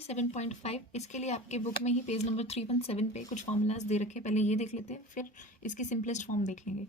7.5 इसके लिए आपके बुक में ही पेज नंबर 317 पे कुछ फॉर्मूलाज दे रखे हैं। पहले ये देख लेते हैं, फिर इसकी सिंपलेस्ट फॉर्म देख लेंगे।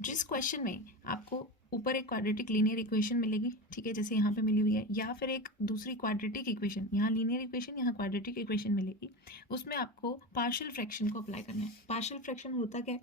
जिस क्वेश्चन में आपको ऊपर एक क्वाड्रेटिक लीनियर इक्वेशन मिलेगी, ठीक है, जैसे यहाँ पे मिली हुई है, या फिर एक दूसरी क्वाड्रेटिक इक्वेशन, यहाँ लीनियर इक्वेशन, यहाँ क्वाड्रेटिक इक्वेशन मिलेगी, उसमें आपको पार्शियल फ्रैक्शन को अप्लाई करना है। पार्शियल फ्रैक्शन होता क्या है,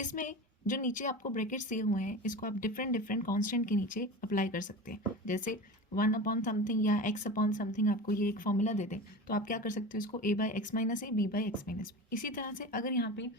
इसमें जो नीचे आपको ब्रैकेट्स दिए हुए हैं इसको आप डिफरेंट डिफरेंट कांस्टेंट के नीचे अप्लाई कर सकते हैं। जैसे 1 अपॉन समथिंग या x अपॉन समथिंग आपको ये एक फॉर्मूला दे दें तो आप क्या कर सकते हो, इसको a by x minus A, b by x minus B. इसी तरह से अगर यहाँ पे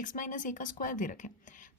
x माइनस ए का स्क्वायर दे रखे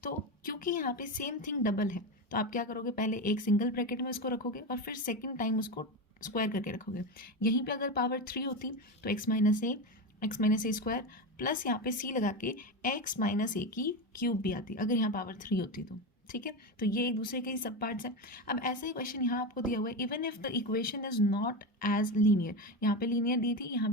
तो क्योंकि यहाँ पे सेम थिंग डबल है तो आप क्या करोगे, पहले एक सिंगल ब्रैकेट में उसको रखोगे और फिर सेकेंड टाइम उसको स्क्वायर करके रखोगे। यहीं पे अगर पावर 3 होती तो x माइनस ए स्क्वायर प्लस यहाँ पे c लगा के x माइनस ए की क्यूब भी आती अगर यहाँ पावर 3 होती तो, ठीक है। तो ये एक दूसरे के ही सब पार्ट्स हैं। अब ऐसा ही क्वेश्चन यहाँ आपको दिया हुआ है, even if the equation is not as linear, यहाँ पे लीनियर दी थी, यहाँ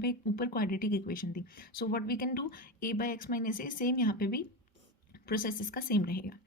पे ऊपर क्वाड्रेटिक इक्वेशन थी, so what we can do, a by x minus A, same यहाँ पे भी प्रोसेस इसका सेम रहेगा।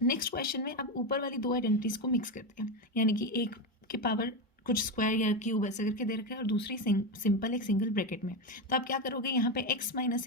नेक्स्ट क्वेश्चन में अब ऊपर वाली दो आइडेंटिटीज को मिक्स करते हैं, यानी कि एक की पावर कुछ स्क्वायर या क्यूब ऐसे करके दे रखा है और दूसरी सिंपल एक सिंगल ब्रैकेट में। तो आप क्या करोगे, यहाँ पे x माइनस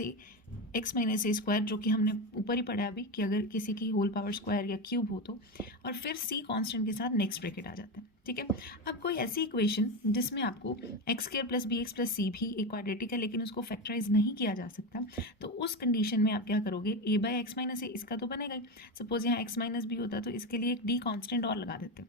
ए स्क्वायर जो कि हमने ऊपर ही पढ़ा अभी कि अगर किसी की होल पावर स्क्वायर या क्यूब हो तो, और फिर c कांस्टेंट के साथ नेक्स्ट ब्रैकेट आ जाता है, ठीक है। अब कोई ऐसी इक्वेशन जिसमें आपको x square plus b x plus c भी एक क्वाड्रेटिक है लेकिन उसको फैक्टराइज नहीं किया जा सकता, तो उस कंडीशन में आप क्या करोगे, a बाई एक्स माइनस ए इसका तो बनेगा ही, सपोज यहाँ x माइनस बी होता तो इसके लिए एक d कांस्टेंट और लगा देते।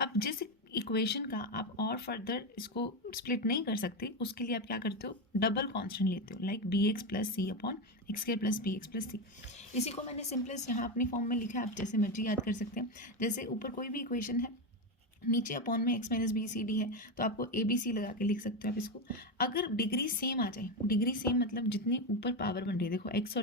अब जिस इक्वेशन का आप और फर्दर इसको स्प्लिट नहीं कर सकते उसके लिए आप क्या करते हो, डबल कांस्टेंट लेते हो, like b x plus c upon x square plus b x plus c. इसी को मैंने सिंपलेस्ट यहाँ अपनी फॉर्म में लिखा है, आप जैसे मर्जी याद कर सकते हैं। जैसे ऊपर कोई भी इक्वेशन है, नीचे अपॉन में x minus B C D है, तो आपको ए बी सी लगा के लिख सकते हो आप इसको। अगर डिग्री सेम आ जाए, डिग्री सेम मतलब जितनी ऊपर पावर बन रही है, देखो x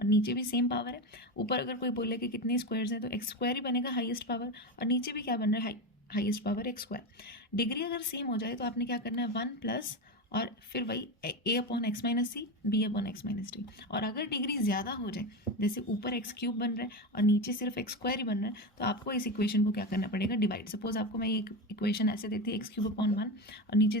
और नीचे भी सेम पावर है, ऊपर अगर कोई बोले कि कितने स्क्वायर्स हैं तो एक्स स्क्वायर ही बनेगा हाईएस्ट पावर, और नीचे भी क्या बन रहा है, highest power x square. Degree अगर सेम हो जाए तो आपने क्या करना है, 1 प्लस और फिर वही a upon x minus C, B upon x minus D. और अगर डिग्री ज़्यादा हो जाए, जैसे ऊपर एक्स क्यूब बन रहा है और नीचे सिर्फ एक्स स्क्वायर ही बन रहा है, तो आपको इस इक्वेशन को क्या करना पड़ेगा, डिवाइड। सपोज आपको मैं ये इक्वेशन ऐसे देती है, एक्स क्यूब अपॉन 1 और नीचे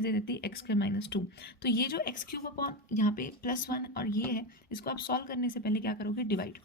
दे देती है एक्स स्क्वायर माइनस 2, तो ये जो एक्स क्यूब अपॉन यहाँ पे प्लस 1 और ये है, इसको आप सॉल्व करने से पहले क्या करोगे, divide.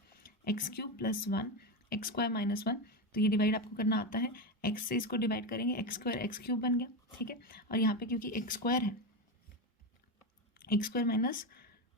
X cube plus 1 x square minus 1, तो ये डिवाइड आपको करना आता है, एक्स से इसको डिवाइड करेंगे, एक्स स्क्वायर एक्स क्यूब बन गया, ठीक है। और यहाँ पे क्योंकि एक्स स्क्वायर है, एक्स स्क्वायर माइनस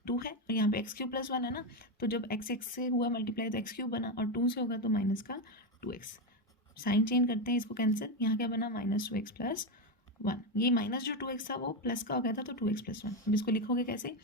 2 है और यहाँ पे एक्स क्यूब प्लस 1 है ना, तो जब एक्स एक्स से हुआ मल्टीप्लाई तो एक्स क्यूब बना, और 2 से होगा तो माइनस का 2x। साइन चेंज करते हैं इसको कैंसिल, यहाँ क्या बना, माइनस 2x प्लस 1। ये माइनस जो 2x था वो प्लस का हो गया था तो 2x प्लस 1। अब इसको लिखोगे कैसे,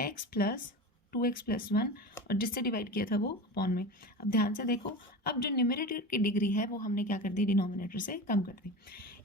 x प्लस 2x प्लस 1, और जिससे डिवाइड किया था वो अपॉन में। अब ध्यान से देखो, अब जो न्यूमरेटर की डिग्री है वो हमने क्या कर दी, डिनोमिनेटर से कम कर दी।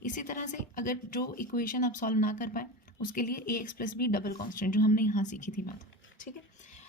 इसी तरह से अगर जो इक्वेशन आप सॉल्व ना कर पाए उसके लिए a x plus b double constant जो हमने यहाँ सीखी थी बात, ठीक है।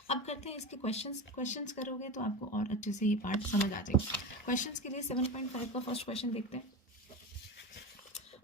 अब करते हैं इसके क्वेश्चंस करोगे तो आपको और अच्छे से ये पार्ट समझ आ जाएगा। क्वेश्चंस के लिए 7.5 का फर्स्ट क्वेश्चन देखते हैं।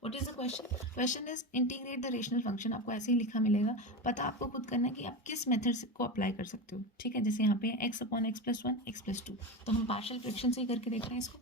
What is the question, question is integrate the rational function. आपको ऐसे ही लिखा मिलेगा, पता आपको खुद करना है कि आप किस मेथड को अप्लाई कर सकते हो, ठीक है। जैसे यहाँ पे x upon x plus 1 x plus 2, तो हम पार्शियल फ्रैक्शन से ही करके देख रहे हैं इसको।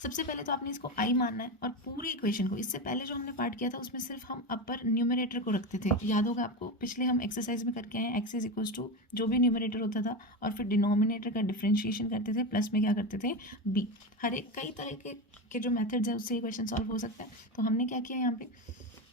सबसे पहले तो आपने इसको आई मानना है और पूरी इक्वेशन को, इससे पहले जो हमने पार्ट किया था उसमें सिर्फ हम अपर न्यूमरेटर को रखते थे, याद होगा आपको, पिछले हम एक्सरसाइज में करके आए, एक्स इज इक्वल्स टू जो भी न्यूमरेटर होता था और फिर डिनोमिनेटर का डिफ्रेंशिएशन करते थे, प्लस में क्या करते थे, बी। हर एक कई तरह के जो मेथड्स है उससे इक्वेशन सॉल्व हो सकता है। तो हमने क्या किया, यहाँ पे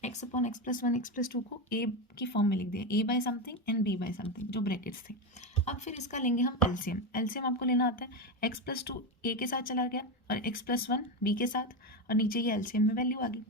x upon x plus 1 x plus 2 को ए की फॉर्म में लिख दिया, a by something and b by something जो ब्रैकेट्स थे। अब फिर इसका लेंगे हम एलसीएम। एलसीएम आपको लेना आता है, एक्स प्लस 2 ए के साथ चला गया और एक्स प्लस 1 बी के साथ, और नीचे ये एलसीएम में वैल्यू आ गई।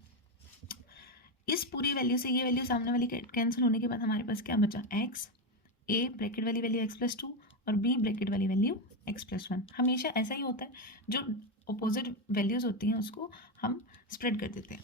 इस पूरी वैल्यू से ये वैल्यू सामने वाली कैंसिल होने के बाद हमारे पास क्या बचा, एक्स, ए ब्रैकेट वाली वैल्यू एक्स प्लस 2 और बी ब्रैकेट वाली वैल्यू एक्स प्लस 1। हमेशा ऐसा ही होता है, जो अपोजिट वैल्यूज होती हैं उसको हम स्प्रेड कर देते हैं।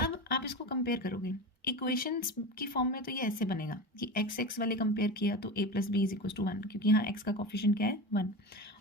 अब आप इसको कंपेयर करोगे इक्वेशंस की फॉर्म में, तो ये ऐसे बनेगा कि एक्स एक्स वाले कंपेयर किया तो a plus B is equal to 1, क्योंकि यहाँ x का कॉफिशिएंट क्या है 1।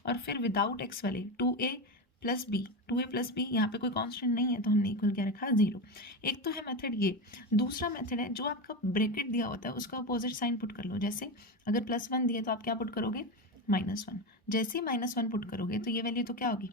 और फिर विदाउट x वाले 2a plus B, 2a plus B, यहाँ पे कोई कांस्टेंट नहीं है तो हमने इक्वल क्या रखा, 0। एक तो है मेथड ये। दूसरा मेथड है, जो आपका ब्रैकेट दिया होता है उसका अपोजिट साइन पुट कर लो। जैसे अगर प्लस 1 दिया तो आप क्या पुट करोगे, -1। जैसे ही -1 पुट करोगे तो ये वैल्यू तो क्या होगी,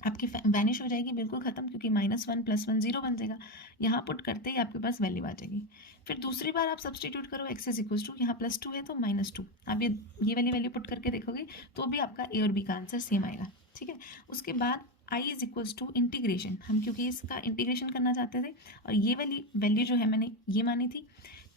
आपकी वैनिश हो जाएगी, बिल्कुल खत्म, क्योंकि -1 + 1 0 बन जाएगा। यहाँ पुट करते ही आपके पास वैल्यू आ जाएगी। फिर दूसरी बार आप सब्सटीट्यूट करो, x इज इक्वल टू, यहाँ +2 है तो -2, आप ये वाली वैल्यू पुट करके देखोगे तो भी आपका ए और बी का आंसर सेम आएगा। ठीक है, उसके बाद i is equals to integration, हम क्योंकि इसका इंटीग्रेशन करना चाहते थे और ये वाली वैल्यू जो है मैंने ये मानी थी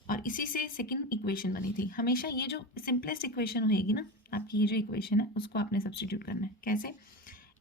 और इसी से सेकंड इक्वेशन बनी थी। हमेशा ये जो सिंपलेस्ट इक्वेशन होएगी ना आपकी, ये जो इक्वेशन है उसको आपने सब्सटीट्यूट करना है। कैसे?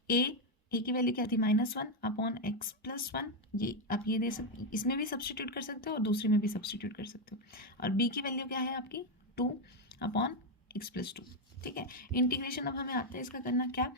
ए की वैल्यू क्या थी? -1/x+1, ये आप ये दे सकते, इसमें भी सब्सटीट्यूट कर सकते हो और दूसरे में भी सब्सटीट्यूट कर सकते हो। और बी की वैल्यू क्या है आपकी? 2/x+2। ठीक है, इंटीग्रेशन अब हमें आता है इसका करना। क्या?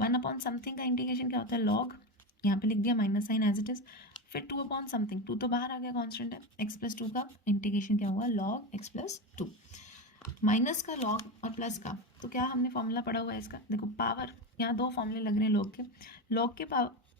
1/समथिंग का इंटीग्रेशन क्या होता है? लॉग, यहाँ पे लिख दिया minus sign as it is. फिर 2/समथिंग, 2 तो बाहर आ गया, कॉन्स्टेंट है। x+2 का इंटीग्रेशन क्या हुआ? Log x+2। माइनस का लॉग और प्लस का, तो क्या हमने फॉर्मूला पढ़ा हुआ है इसका? देखो पावर, यहाँ दो फॉर्मूले लग रहे हैं लॉग के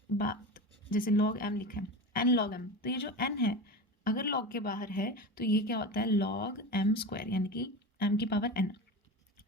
बाद जैसे लॉग m लिखा है, n log m, तो ये जो n है अगर लॉग के बाहर है तो ये क्या होता है? लॉग m स्क्वायर, यानी कि m की पावर n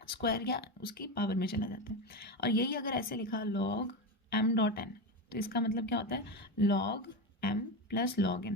स्क्वायर या उसकी पावर में चला जाता है। और यही अगर ऐसे लिखा लॉग m.n, तो इसका मतलब क्या होता है? Log m + log n।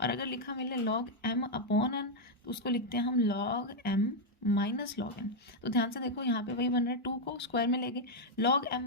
और अगर लिखा मिले लॉग m/n, तो उसको लिखते हैं हम लॉग m - log n। तो ध्यान से देखो, यहाँ पे वही बन रहा है, 2 को स्क्वायर में लेके लॉग m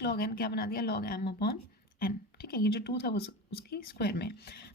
- log n क्या बना दिया? Log m/n। ठीक है, ये जो 2 था वो उसकी स्क्वायर में,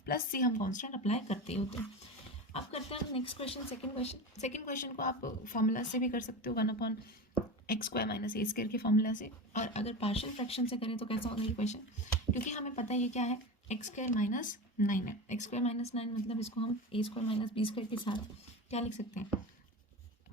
प्लस c हम कॉन्स्टेंट अप्लाई करते ही होते हैं। अब करते हैं नेक्स्ट क्वेश्चन, सेकंड क्वेश्चन को आप फॉर्मूला से भी कर सकते हो, 1/x² - a² के फॉर्मूला से। और अगर पार्शियल फ्रैक्शन से करें तो कैसा होगा ये क्वेश्चन? क्योंकि हमें पता है ये क्या है, x² - 9 है। x² - 9 मतलब इसको हम a² - b² के साथ क्या लिख सकते हैं?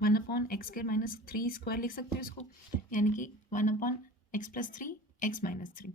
1/x² - 3² लिख सकते हो इसको, यानी कि 1/x+3 x - 3।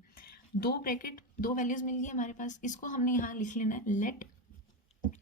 दो ब्रैकेट, दो वैल्यूज मिल गई हमारे पास, इसको हमने यहाँ लिख लेना है, लेट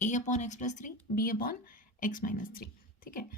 a/x+3 b/x - 3। ठीक है,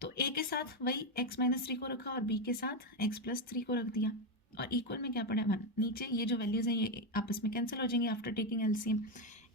तो a के साथ वही x - 3 को रखा और b के साथ x+3 को रख दिया, और इक्वल में क्या पड़ा? 1। नीचे ये जो वैल्यूज हैं ये आपस में कैंसिल हो जाएंगे आफ्टर टेकिंग एलसीएम।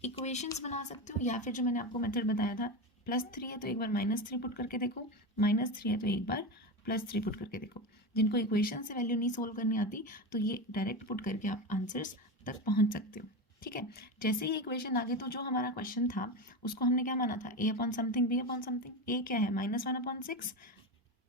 इक्वेशंस बना सकते हो, या फिर जो मैंने आपको मेथड बताया था, +3 है तो एक बार -3 पुट करके देखो, -3 है तो एक बार +3 पुट करके देखो। जिनको इक्वेशन से वैल्यू नहीं सोल्व करनी आती तो ये डायरेक्ट पुट करके आप आंसर्स तक पहुंच सकते हो। ठीक है, जैसे ही इक्वेशन आ गई तो जो हमारा क्वेश्चन था उसको हमने क्या माना था? a/समथिंग b/समथिंग। a क्या है? -1/6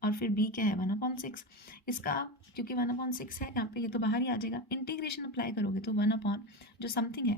और फिर b क्या है? 1/6। इसका क्योंकि 1/6 है यहाँ पे, ये तो बाहर ही आ जाएगा। इंटीग्रेशन अप्लाई करोगे तो 1/ जो समथिंग है,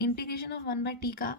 इंटीग्रेशन ऑफ 1/t का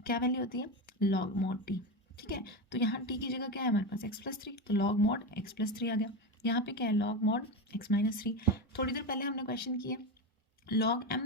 क्या वैल्यू होती है? log mod t। ठीक है, तो यहाँ t की जगह क्या है हमारे पास? x+3, तो log mod x+3 आ गया। यहाँ पे क्या है? log mod x - 3। थोड़ी देर पहले हमने क्वेश्चन किया log m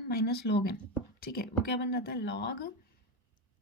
- log n। ठीक है, वो क्या बन जाता है? log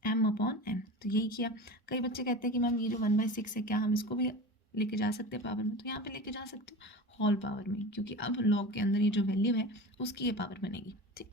m/n। तो यही किया। कई बच्चे कहते हैं कि मैम ये जो 1/6 है क्या हम इसको भी लेके जा सकते हैं पावर में? तो यहाँ पे लेके जा सकते हो होल पावर में, क्योंकि अब log के अंदर ये जो वैल्यू है उसकी ये पावर बनेगी। ठीक,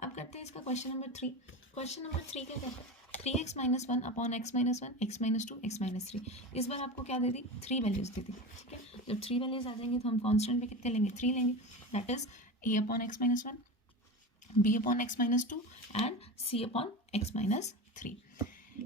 अब करते हैं इसका क्वेश्चन नंबर 3। क्वेश्चन नंबर 3 क्या कहता है? 3x - 1/x - 1 x - 2 x - 3। इस बार आपको क्या दे दी? 3 वैल्यूज दे दी। ठीक है, जब 3 वैल्यूज आ जाएंगे तो हम कॉन्स्टेंट भी कितने लेंगे? 3 लेंगे। That is a/x - 1, b/x - 2 and c/x - 3।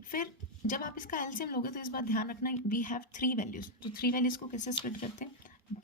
फिर जब आप इसका एलसीएम लोगे तो इस बार ध्यान रखना, वी हैव 3 वैल्यूज। तो 3 वैल्यूज को कैसे स्प्लिट करते हैं?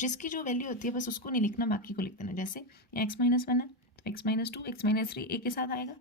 जिसकी जो वैल्यू होती है बस उसको नहीं लिखना, बाकी को लिख देना। जैसे x - 1 है तो x - 2 x - 3 a के साथ आएगा,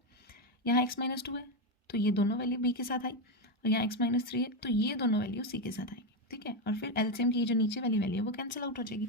यहाँ x - 2 है तो ये दोनों वैल्यू b के साथ आई, और यहाँ x - 3 है तो ये दोनों वैल्यू c के साथ आएंगी। ठीक है, और फिर एलसीएम की जो नीचे वाली वैल्यू है वो कैंसिल आउट हो जाएगी।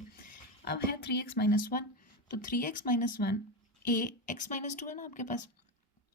अब है 3x - 1, तो 3x - 1 a x - 2 है ना आपके पास,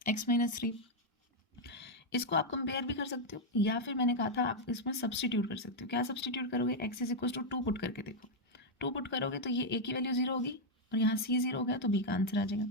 x - 3, इसको आप कंपेयर भी कर सकते हो, या फिर मैंने कहा था आप इसमें सब्सटीट्यूट कर सकते हो। क्या सब्सटीट्यूट करोगे? x = 2 पुट करके देखो। 2 पुट करोगे तो ये a की वैल्यू 0 होगी और यहाँ c 0 हो गया तो b का आंसर आ जाएगा।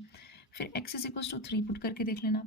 फिर x = 3 पुट करके देख लेना,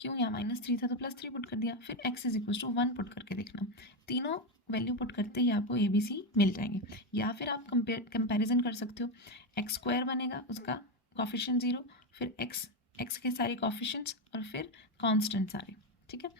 क्यों? यहाँ -3 था तो +3 पुट कर दिया। फिर x = 1 पुट करके देखना, तीनों वैल्यू पुट करते ही आपको a b c मिल जाएंगे। या फिर आप कंपेरिजन कर सकते हो, x² बनेगा उसका कॉफिशिएंट 0, फिर x के सारे कॉफिशिएंट्स और फिर कॉन्स्टेंट सारे। ठीक है,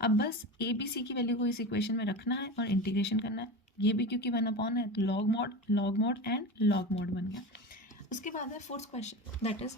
अब बस a b c की वैल्यू को इस इक्वेशन में रखना है और इंटीग्रेशन करना है। ये भी क्योंकि 1/, है तो log mod and log mod बन गया। उसके बाद है fourth question, that is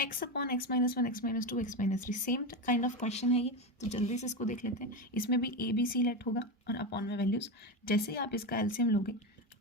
x/x - 1 x - 2 x - 3। Same kind of question है ये, तो जल्दी से इसको देख लेते हैं। इसमें भी a b c लेट होगा और अपॉन में वैल्यूज। जैसे ही आप इसका एलसीएम लोगे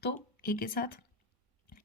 तो a के साथ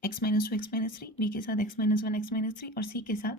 x minus two x minus three, B के साथ x minus one x minus three और सी के साथ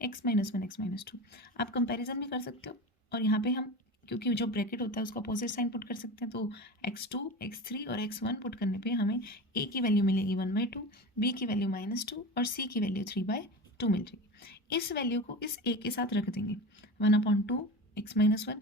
x minus one x minus two. आप कंपेरिजन भी कर सकते हो और यहाँ पे हम क्योंकि जो ब्रैकेट होता है उसका अपोजिट साइन पुट कर सकते हैं, तो x2 x3 और x1 पुट करने पे हमें a की वैल्यू मिलेगी 1/2, b की वैल्यू -2 और c की वैल्यू 3/2 मिल जाएगी। इस वैल्यू को इस a के साथ रख देंगे, 1/2 x minus one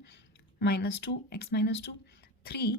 -2 x minus to 3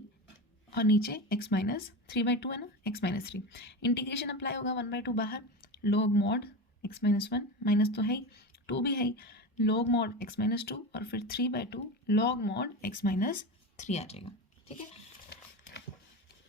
और नीचे x माइनस 3/2 है ना, x माइनस 3। इंटीग्रेशन अप्लाई होगा, 1/2 बाहर, log mod x minus one, minus तो है ही, 2 भी है ही, लॉग मॉड x माइनस 2 और फिर 3/2 लॉग मॉड x माइनस 3 आ जाएगा। ठीक है,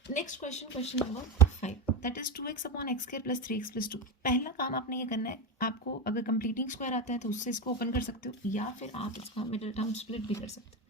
next question, question number 5, that is 2x upon x square plus 3x plus 2। पहला काम आपने ये करना है, आपको अगर कंप्लीटिंग स्क्वायर आता है तो उससे इसको ओपन कर सकते हो या फिर आप इसका मिडिल टर्म स्प्लिट भी कर सकते हो।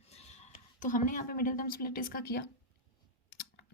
तो हमने यहाँ पे मिडिल टर्म स्प्लिट इसका किया,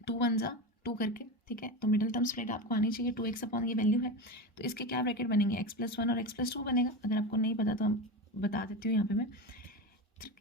2 1 जा 2 करके। ठीक है, तो मिडिल टर्म स्प्लिट आपको आनी चाहिए, 2x अपॉन ये वैल्यू है तो इसके क्या ब्रैकेट बनेंगे, x प्लस वन और x प्लस टू बनेगा। अगर आपको नहीं पता तो हम बता देती हूँ, यहाँ पे मैं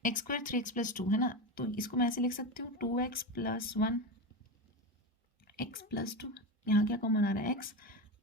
x square 3x plus two है ना, तो इसको मैं ऐसे लिख सकती हूँ 2x plus one x plus to, यहाँ क्या कॉमन आ रहा है x,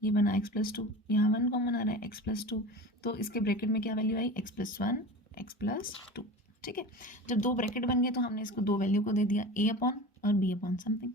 ये बना x प्लस टू, यहाँ 1 कॉमन आ रहा है x प्लस टू, तो इसके ब्रैकेट में क्या value I, x plus one x plus to. ठीक है, जब दो ब्रैकेट बन गए तो हमने इसको दो वैल्यू को दे दिया, a अपॉन और b अपॉन समथिंग।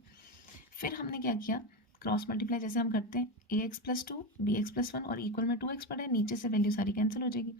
फिर हमने क्या किया, क्रॉस मल्टीप्लाई जैसे हम करते हैं, a x plus two b x plus one और इक्वल में 2x पड़े, नीचे से वैल्यू सारी कैंसिल हो जाएगी।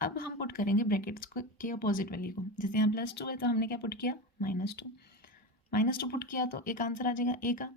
अब हम पुट करेंगे ब्रैकेट्स के अपोजिट वैल्यू को, जैसे यहाँ +2 है तो हमने क्या पुट किया, -2 पुट किया तो एक आंसर आ जाएगा a का,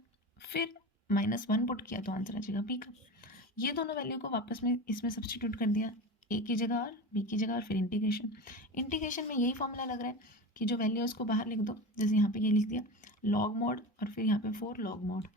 फिर -1 पुट किया तो आंसर आ जाएगा b का। ये दोनों वैल्यू को वापस में इसमें सब्सटीट्यूट कर दिया, a की जगह और b की जगह, और फिर इंटीग्रेशन में यही फॉर्मूला लग रहा है कि जो वैल्यू है उसको बाहर लिख दो, जैसे यहाँ पे ये लिख दिया लॉग मॉड और फिर यहाँ पे 4 log mod,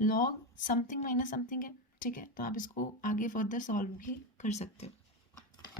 log something minus something है। ठीक है, तो आप इसको आगे फर्दर सॉल्व भी कर सकते हो।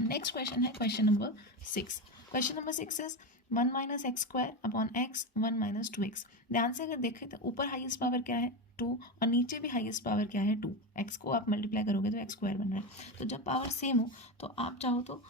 नेक्स्ट क्वेश्चन है question number 6। Question number 6 is 1 minus x square upon x 1 minus 2x। ध्यान से अगर देखें तो ऊपर हाईएस्ट पावर क्या है 2 और नीचे भी हाईएस्ट पावर क्या है 2। एक्स को आप मल्टीप्लाई करोगे तो एक्स स्क्वायर बन रहा है, तो जब पावर सेम हो तो आप चाहो तो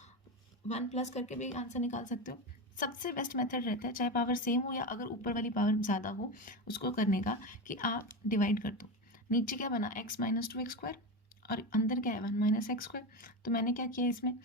1 प्लस करके भी आंसर निकाल सकते हो। सबसे बेस्ट मेथड रहता है, चाहे पावर सेम हो या अगर ऊपर वाली पावर ज़्यादा हो, उसको करने का कि आप डिवाइड कर दो। नीचे क्या बना x माइनस 2x स्क्वायर और अंदर क्या है 1 माइनस एक्स स्क्वायर, तो मैंने क्या किया इसमें,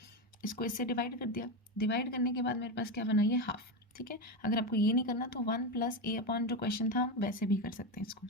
इसको इससे डिवाइड कर दिया। डिवाइड करने के बाद मेरे पास क्या बना, ये हाफ। ठीक है, अगर आपको ये नहीं करना तो 1 प्लस a अपॉन जो क्वेश्चन था हम वैसे भी कर सकते हैं इसको,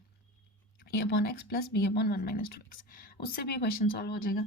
a upon x plus b upon 1 minus 2x, उससे भी क्वेश्चन सॉल्व हो जाएगा।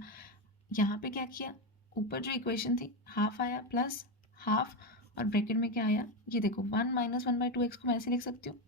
यहाँ पे क्या किया, ऊपर जो इक्वेशन थी हाफ आया प्लस हाफ और ब्रैकेट में क्या आया, ये देखो 1 माइनस 1/2x को मैं ऐसे लिख सकती हूँ,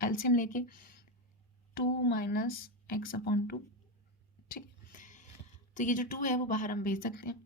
एलसीएम लेके 2 माइनस एक्स अपॉन 2। ठीक, तो ये जो 2 है वो बाहर हम भेज सकते हैं।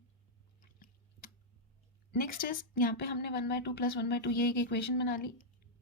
नेक्स्ट इज यहाँ पे हमने 1/2 प्लस 1/2 ये एक इक्वेशन बना ली।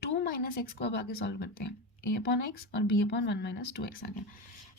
2 माइनस एक्स को अब आगे सॉल्व करते हैं, a अपॉन एक्स और b अपॉन 1 माइनस 2x आ गया।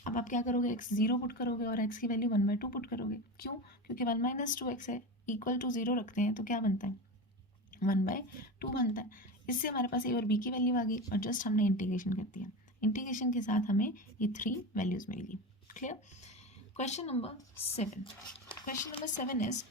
अब आप क्या करोगे, x 0 पुट करोगे और x की वैल्यू 1/2 पुट करोगे। क्यों, क्योंकि 1 माइनस 2x है, इक्वल टू 0 रखते हैं तो क्या बनता है 1/2 बनता है। इससे हमारे पास a और b की वैल्यू आ गई और जस्ट हमने इंटीग्रेशन कर दिया। इंटीग्रेशन के साथ हमें ये 3 वैल्यूज मिल गई। Clear. Question number 7। Question number 7 is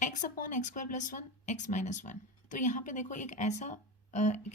x upon x square plus 1 x minus 1। तो यहाँ पे देखो एक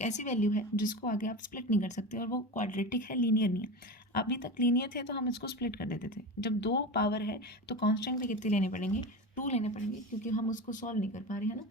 ऐसी वैल्यू है जिसको आगे आप स्प्लिट नहीं कर सकते और वो क्वाड्रेटिक है, लीनियर नहीं है। अभी तक लीनियर थे तो हम इसको स्प्लिट कर देते थे, जब दो पावर है तो कांस्टेंट भी कितने लेने पड़ेंगे, 2 लेने पड़ेंगे, क्योंकि हम उसको सॉल्व नहीं कर पा रहे हैं ना।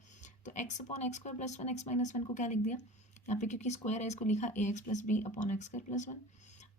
तो x upon x square plus 1 x minus 1 को क्या लिख दिया, यहाँ पे क्योंकि स्क्वायर है इसको लिखा ax plus B upon x square plus 1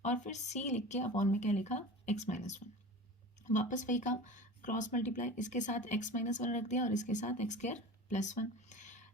और फिर c लिख के अपॉन में क्या लिखा x माइनस 1। वापस वही काम, क्रॉस मल्टीप्लाई, इसके साथ x माइनस 1 रख दिया और इसके साथ एक्स स्क्वायर प्लस 1।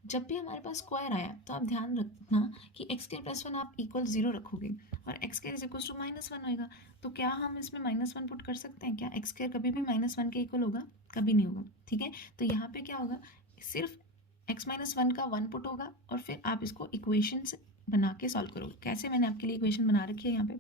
जब भी हमारे पास स्क्वायर आया तो आप ध्यान रखना कि एक्स स्क्वायर प्लस 1 आप इक्वल 0 रखोगे और x square is equal to -1 होगा। तो क्या हम इसमें -1 पुट कर सकते हैं, क्या एक्स स्क्वायर कभी भी -1 के इक्वल होगा, कभी नहीं होगा। ठीक है, तो यहाँ पे क्या होगा, सिर्फ x माइनस 1 का 1 पुट होगा और फिर आप इसको इक्वेशन से बना के सॉल्व करोगे। कैसे, मैंने आपके लिए इक्वेशन बना रखी है यहाँ पे।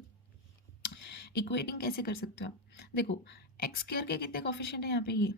इक्वेटिंग कैसे कर सकते हो आप, देखो एक्स स्क्वायर के कितने कॉफिशिएंट है यहाँ पे, ये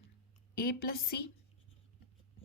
a प्लस सी।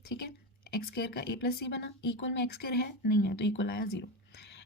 ठीक है, एक्स स्क्वायर का a प्लस सी बना, इक्वल में एक्स स्क्वायर है नहीं है तो इक्वल आया 0।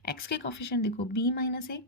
एक्स के कॉफिशिएंट देखो b माइनस ए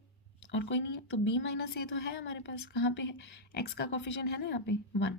और कोई नहीं है, तो b माइनस ए तो है हमारे पास, कहाँ पे है, एक्स का कॉफिशिएंट है ना यहाँ पे 1,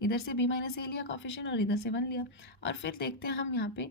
इधर से b माइनस ए लिया कॉफिशिएंट और इधर से 1 लिया। और फिर देखते हैं हम यहाँ पे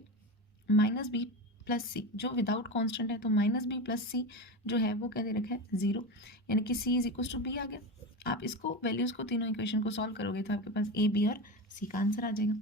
-b प्लस सी, जो विदाउट कांस्टेंट है तो माइनस बी प्लस सी जो है वो क्या दे रखा है 0, यानी कि सी इज इक्वल टू बी आ गया। आप इसको वैल्यूज़ को तीनों इक्वेशन को सॉल्व करोगे तो आपके पास ए बी और सी का आंसर आ जाएगा।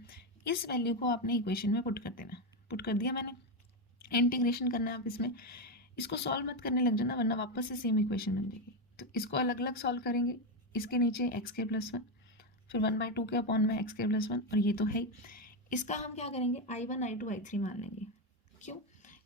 इस वैल्यू को आपने इक्वेशन में पुट कर देना, पुट कर दिया मैंने, इंटीग्रेशन करना है आप इसमें। इसको सॉल्व मत करने लग जाना वरना वापस से सेम इक्वेशन बन जाएगी। तो इसको अलग अलग सॉल्व करेंगे, इसके नीचे एक्स के प्लस 1, फिर 1/2 के अपॉन में एक्स के प्लस 1, और ये तो है ही। इसका हम क्या करेंगे I1 I2 I3 मान लेंगे। क्यों?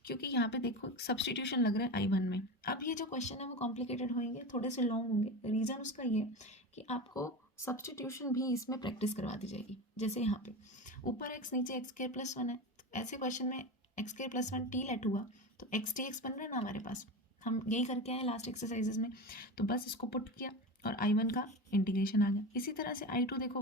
क्योंकि यहाँ पे देखो सब्सटीट्यूशन लग रहा है I1 में। अब ये जो क्वेश्चन है वो कॉम्प्लिकेटेड होंगे, थोड़े से लॉन्ग होंगे। रीज़न उसका ये कि आपको सब्सटीट्यूशन भी इसमें प्रैक्टिस करवा दी जाएगी। जैसे यहाँ पे ऊपर एक्स नीचे एक्स के प्लस 1 है, तो ऐसे क्वेश्चन में एक्स के प्लस 1 टी लेट हुआ तो एक्स टी एक्स बन रहा है ना हमारे पास, हम यही करके आए लास्ट एक्सरसाइजेज में। तो बस इसको पुट किया और I1 का इंटीग्रेशन आ गया। इसी तरह से I2 देखो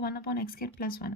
1/x²+1,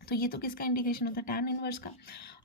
तो ये तो किसका इंटीग्रेशन होता है tan इनवर्स का,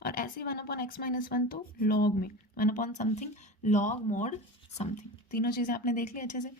और ऐसे ही 1/x-1 तो लॉग में 1/समथिंग लॉग मॉड समथिंग। तीनों चीज़ें आपने देख ली अच्छे से।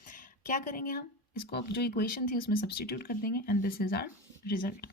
क्या करेंगे हम, इसको अब जो इक्वेशन थी उसमें सब्सटीट्यूट कर देंगे and this is our result.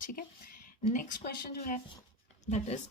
ठीक है, नेक्स्ट क्वेश्चन जो है that is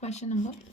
question number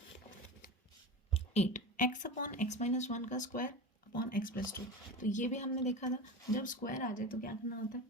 8, x/x-1 का स्क्वायर अपॉन x+2। तो ये भी हमने देखा था, जब स्क्वायर आ जाए तो क्या करना होता है।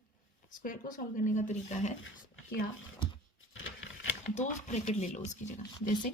स्क्वायर को सॉल्व करने का तरीका है कि आप दो ब्रैकेट ले लो उसकी जगह, जैसे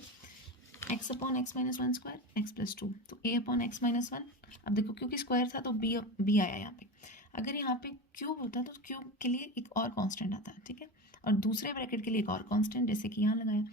x/x-1 स्क्वायर x+2, तो a/x-1। अब देखो क्योंकि स्क्वायर था तो b आया यहाँ पे। अगर यहाँ पे क्यूब होता तो क्यूब के लिए एक और कांस्टेंट आता है, ठीक है, और दूसरे ब्रैकेट के लिए एक और कांस्टेंट, जैसे कि यहाँ लगाया।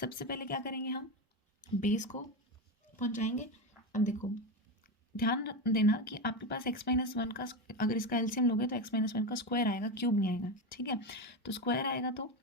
सबसे पहले क्या करेंगे, हम बेस को पहुँचाएंगे। अब देखो ध्यान देना कि आपके पास x-1 का, अगर इसका एलसीएम लोगे तो x-1 का स्क्वायर आएगा, क्यूब नहीं आएगा, ठीक है। तो स्क्वायर आएगा तो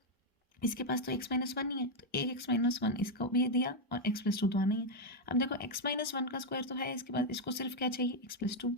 इसके पास तो x-1 नहीं है, तो एक x-1 इसको भी दिया और x+2 तो आना ही है। अब देखो x-1 का स्क्वायर तो है इसके पास, इसको सिर्फ क्या चाहिए x+2,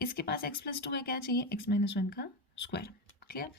इसके पास x+2 है, क्या चाहिए x-1 का स्क्वायर। क्लियर।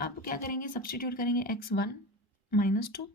अब क्या करेंगे, सब्सटीट्यूट करेंगे x1 - 2,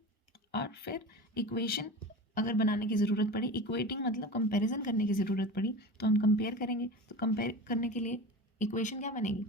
और फिर इक्वेशन अगर बनाने की ज़रूरत पड़ी, इक्वेटिंग मतलब कंपैरिजन करने की ज़रूरत पड़ी तो हम कंपेयर करेंगे। तो कंपेयर करने के लिए इक्वेशन क्या बनेगी,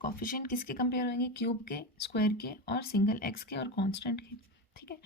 कोफिशिएंट किसके कंपेयर होंगे, क्यूब के, स्क्वायर के, और सिंगल एक्स के, और कांस्टेंट के। ठीक है,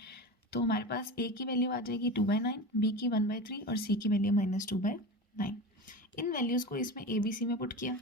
तो हमारे पास a की वैल्यू आ जाएगी 2/9, b की 1/3 और c की वैल्यू -2/9। इन वैल्यूज़ को इसमें a b c में पुट किया,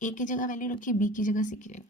a की जगह वैल्यू रखी, b की जगह c की जगह।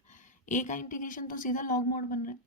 a का इंटीग्रेशन तो सीधा लॉग मोड बन रहा है,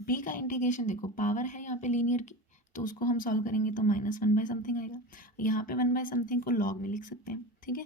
b का इंटीग्रेशन देखो पावर है यहाँ पे लीनियर की, तो उसको हम सॉल्व करेंगे तो -1/समथिंग आएगा। यहाँ पे 1/समथिंग को लॉग में लिख सकते हैं, ठीक है।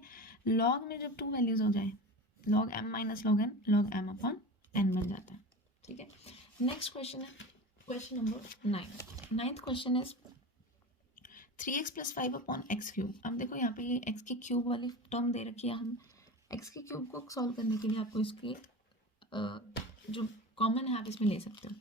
लॉग में जब 2 वैल्यूज हो जाए, log m - log n, log m/n बन जाता है, ठीक है। नेक्स्ट क्वेश्चन है question number 9। Ninth question is 3x + 5/x³। अब देखो यहाँ पे ये x के क्यूब वाली टर्म दे रखी है, हम x के क्यूब को सॉल्व करने के लिए आपको इसके जो कॉमन है आप इसमें ले सकते हो।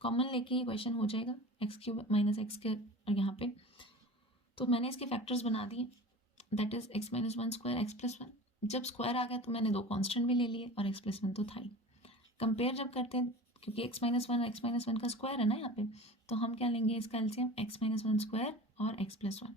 कॉमन लेके ये क्वेश्चन हो जाएगा x³ - x², और यहाँ पे तो मैंने इसके फैक्टर्स बना दिए, that is x-1 square x+1। जब स्क्वायर आ गया तो मैंने दो कांस्टेंट भी ले लिए और x+1 तो था ही। कंपेयर जब करते हैं, क्योंकि x-1 का स्क्वायर है ना यहाँ पे, तो हम क्या लेंगे, इसका एलसीएम x-1 स्क्वायर और x+1।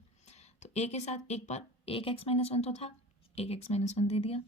तो a के साथ एक बार एक x-1 तो था, एक x-1 दे दिया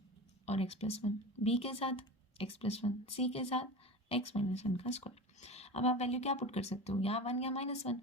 और x+1, b के साथ x+1, c के साथ x-1 का स्क्वायर। अब आप वैल्यू क्या पुट कर सकते हो, या 1 या -1।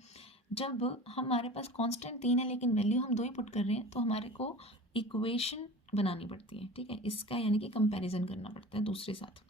जब हमारे पास कांस्टेंट 3 है लेकिन वैल्यू हम 2 ही पुट कर रहे हैं तो हमारे को इक्वेशन बनानी पड़ती है, ठीक है, इसका यानी कि कंपैरिजन करना पड़ता है दूसरे साथ।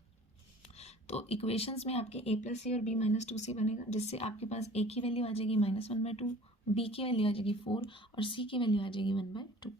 तो इक्वेशंस में आपके a + c और b - 2c बनेगा, जिससे आपके पास a की वैल्यू आ जाएगी -1/2, b की वैल्यू आ जाएगी 4 और c की वैल्यू आ जाएगी 1/2।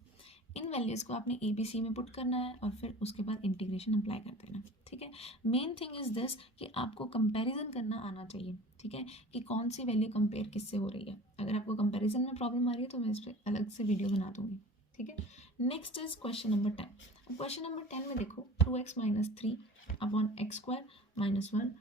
इन वैल्यूज़ को आपने ए बी सी में पुट करना है और फिर उसके बाद इंटीग्रेशन अप्लाई कर देना, ठीक है। मेन थिंग इज दिस कि आपको कंपैरिजन करना आना चाहिए, ठीक है, कि कौन सी वैल्यू कंपेयर किससे हो रही है। अगर आपको कंपैरिजन में प्रॉब्लम आ रही है तो मैं इस पर अलग से वीडियो बना दूंगी, ठीक है। Next is question number 10। अब क्वेश्चन नंबर 10 में देखो 2x - 3/x² - 1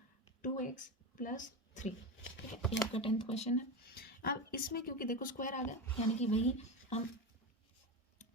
2x + 3, ठीक है, ये आपका 10th क्वेश्चन है। अब इसमें क्योंकि देखो स्क्वायर आ गया, यानी कि वही हम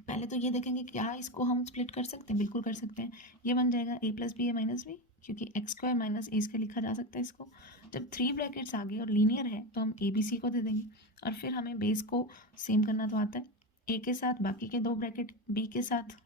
पहले तो ये देखेंगे क्या इसको हम स्प्लिट कर सकते हैं, बिल्कुल कर सकते हैं। ये बन जाएगा a + b a - b, क्योंकि x² - a² लिखा जा सकता है इसको। जब 3 ब्रैकेट्स आ गए और लीनियर है तो हम a b c को दे देंगे, और फिर हमें बेस को सेम करना तो आता है, a के साथ बाकी के 2 ब्रैकेट, b के साथ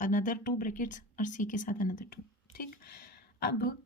अनदर 2 ब्रैकेट्स और c के साथ अनदर 2, ठीक। अब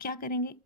क्या करेंगे,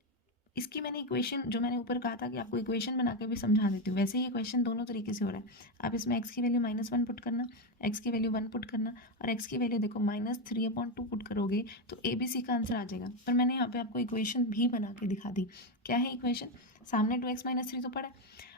इसकी मैंने इक्वेशन, जो मैंने ऊपर कहा था कि आपको इक्वेशन बना के भी समझा देती हूँ, वैसे ही इक्वेशन दोनों तरीके से हो रहा है। आप इसमें x की वैल्यू -1 पुट करना, x की वैल्यू 1 पुट करना, और x की वैल्यू देखो -3/2 पुट करोगे तो ABC का आंसर आ जाएगा। पर मैंने यहाँ पे आपको इक्वेशन भी बना के दिखा दी। क्या है इक्वेशन? सामने 2x - 3 तो पड़ा है।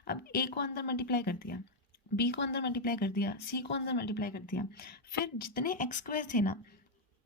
अब a को अंदर मल्टीप्लाई कर दिया, b को अंदर मल्टीप्लाई कर दिया, c को अंदर मल्टीप्लाई कर दिया, फिर जितने x² थे ना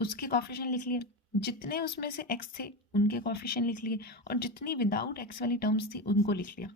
उसके कॉफिशिएंट लिख लिए, जितने उसमें से x थे उनके कॉफिशिएंट लिख लिए, और जितनी विदाउट x वाली टर्म्स थी उनको लिख लिया।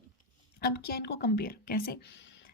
अब क्या इनको कंपेयर कैसे?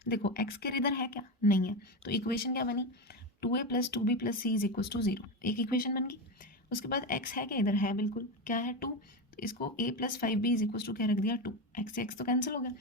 देखो x के इधर है क्या? नहीं है, तो इक्वेशन क्या बनी? 2a + 2b + c = 0, एक इक्वेशन बन गई। उसके बाद x है क्या? इधर है बिल्कुल, क्या है? 2, तो इसको a + 5b = क्या रख दिया? 2, x से x तो कैंसिल हो गया।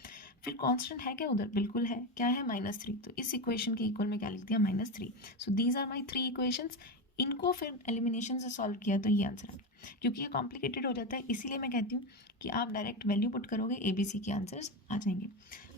फिर कांस्टेंट है क्या उधर? बिल्कुल है, क्या है? -3, तो इस इक्वेशन के इक्वल में क्या लिख दिया? -3। So these are my 3 equations. इनको फिर एलिमिनेशन से सॉल्व किया तो ये आंसर आ गया। क्योंकि ये कॉम्प्लिकेटेड हो जाता है, इसीलिए मैं कहती हूँ कि आप डायरेक्ट वैल्यू पुट करोगे, ABC के आंसर्स आ जाएंगे।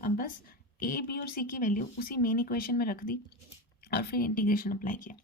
अब बस a, b और c की वैल्यू उसी मेन इक्वेशन में रख दी और फिर इंटीग्रेशन अप्लाई किया।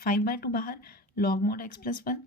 5/2 बाहर, log mod x + 1,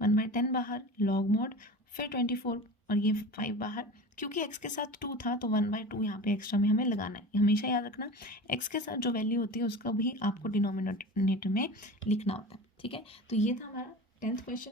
1/10 बाहर, log mod, फिर 24 और ये 5 बाहर। क्योंकि x के साथ 2 था तो 1/2 यहाँ पे एक्स्ट्रा में हमें लगाना है। हमेशा याद रखना, x के साथ जो वैल्यू होती है उसका भी आपको डिनोमिनेटर में लिखना होता है, ठीक है। तो ये था हमारा 10th क्वेश्चन।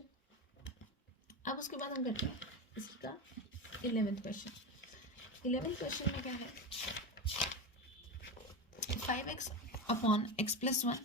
अब उसके बाद हम करते हैं इसका 11th क्वेश्चन। 11th क्वेश्चन में क्या है? 5x अपॉन x + 1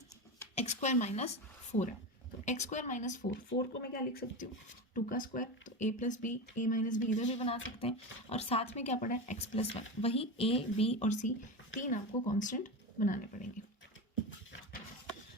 x² - 4 है। तो x² - 4, 4 को मैं क्या लिख सकती हूँ? 2 का स्क्वायर, तो a + b, a - b इधर भी बना सकते हैं। और साथ में क्या पड़ा है? x + 1, वही a, b और c तीन आपको कांस्टेंट बनाने पड़ेंगे।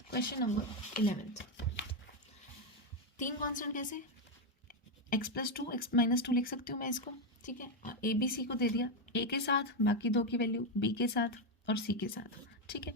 क्वेश्चन नंबर 11, तीन कांस्टेंट कैसे? x + 2, x - 2 लिख सकती हूँ मैं इसको, ठीक है। और a b c को दे दिया, a के साथ बाकी दो की वैल्यू, b के साथ और c के साथ, ठीक है।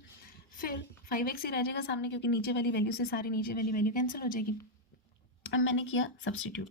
फिर 5x ही रह जाएगा सामने, क्योंकि नीचे वाली वैल्यू से सारी नीचे वाली वैल्यू कैंसिल हो जाएगी। अब मैंने किया सब्सटीट्यूट।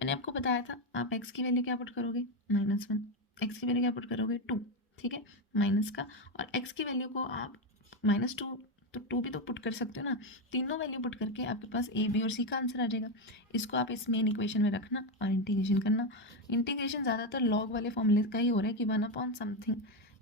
मैंने आपको बताया था आप x की वैल्यू क्या पुट करोगे? -1, x की वैल्यू क्या पुट करोगे? 2, ठीक है, माइनस का, और x की वैल्यू को आप -2, तो 2 भी तो पुट कर सकते हो ना। तीनों वैल्यू पुट करके आपके पास a, b और c का आंसर आ जाएगा। इसको आप इस मेन इक्वेशन में रखना और इंटीग्रेशन करना। इंटीग्रेशन ज़्यादातर लॉग वाले फॉर्मूले का ही हो रहा है कि 1/समथिंग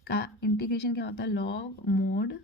का इंटीग्रेशन क्या होता है? लॉग मोड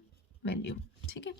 वैल्यू, ठीक है।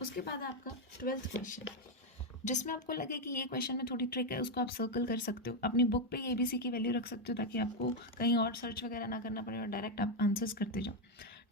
उसके बाद आपका 12th क्वेश्चन, जिसमें आपको लगे कि ये क्वेश्चन में थोड़ी ट्रिक है, उसको आप सर्कल कर सकते हो, अपनी बुक पे ABC की वैल्यू रख सकते हो, ताकि आपको कहीं और सर्च वगैरह ना करना पड़े और डायरेक्ट आप आंसर्स करते जाओ।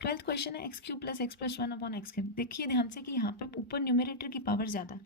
12th क्वेश्चन है x³ + x + 1/x²। देखिए ध्यान से कि यहाँ पे ऊपर न्यूमरेटर की पावर ज़्यादा है,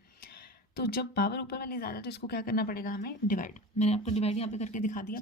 तो जब पावर ऊपर वाली ज़्यादा तो इसको क्या करना पड़ेगा? हमें डिवाइड। मैंने आपको डिवाइड यहाँ पे करके दिखा दिया।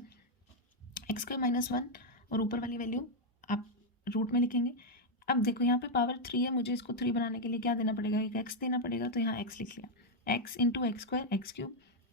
x² - 1 और ऊपर वाली वैल्यू आप रूट में लिखेंगे। अब देखो यहाँ पे पावर 3 है, मुझे इसको 3 बनाने के लिए क्या देना पड़ेगा? एक x देना पड़ेगा, तो यहाँ x लिख लिया, x × x² x³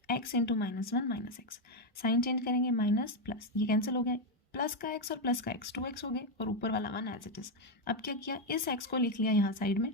x × -1 -x। Sign change करेंगे, माइनस प्लस, ये कैंसिल हो गया, प्लस का x और प्लस का x 2x हो गए, और ऊपर वाला 1 एज इट इज। अब क्या किया? इस x को लिख लिया यहाँ साइड में,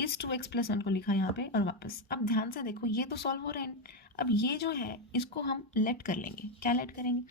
इस 2x + 1 को लिखा यहाँ पे, और वापस। अब ध्यान से देखो, ये तो सॉल्व हो रहे हैं। अब ये जो है इसको हम लेट कर लेंगे। क्या लेट करेंगे?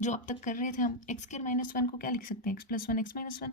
जो अब तक कर रहे थे हम, x² - 1 को क्या लिख सकते हैं? x + 1 x - 1,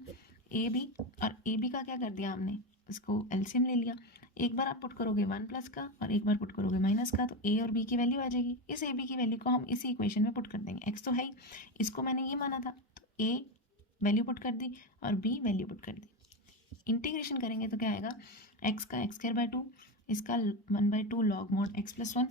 a b, और a b का क्या कर दिया हमने? इसको एलसीएम ले लिया। एक बार आप पुट करोगे 1 प्लस का और एक बार पुट करोगे माइनस का, तो a और b की वैल्यू आ जाएगी। इस a b की वैल्यू को हम इसी इक्वेशन में पुट कर देंगे। x तो है ही, इसको मैंने ये माना था, तो a वैल्यू पुट कर दी और b वैल्यू पुट कर दी। इंटीग्रेशन करेंगे तो क्या आएगा? x का x²/2, इसका 1/2 log mod x + 1,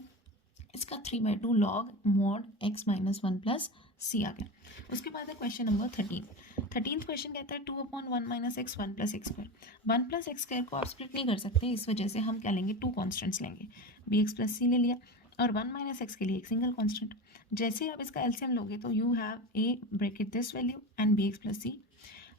इसका 3/2 log mod x - 1 + c आ गया। उसके बाद है क्वेश्चन नंबर 13th क्वेश्चन कहता है 2/1 - x 1 + x²। 1 + x² को आप स्प्लिट नहीं कर सकते, इस वजह से हम क्या लेंगे? 2 कॉन्स्टेंट्स लेंगे, bx + c ले लिया, और 1 - x के लिए एक सिंगल कॉन्स्टेंट। जैसे ही आप इसका एलसीएम लोगे तो you have a bracket this value and bx + c।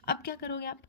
अब क्या करोगे आप?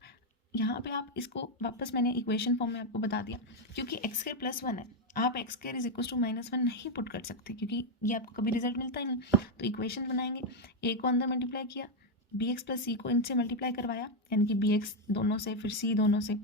यहाँ पे आप इसको वापस, मैंने इक्वेशन फॉर्म में आपको बता दिया, क्योंकि x² + 1 है, आप x² = -1 नहीं पुट कर सकते, क्योंकि ये आपको कभी रिजल्ट मिलता ही नहीं। तो इक्वेशन बनाएंगे, a को अंदर मल्टीप्लाई किया, bx + c को इनसे मल्टीप्लाई करवाया, यानी कि bx दोनों से फिर c दोनों से,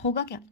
होगा क्या?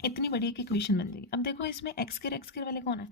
इतनी बड़ी एक इक्वेशन बन जाएगी। अब देखो इसमें x² वाले कौन है?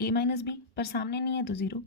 a - b, पर सामने नहीं है तो 0।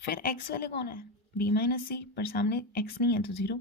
फिर x वाले कौन है? b - c, पर सामने x नहीं है तो 0।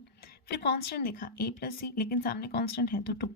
फिर कांस्टेंट देखा a + c, लेकिन सामने कांस्टेंट है तो 2।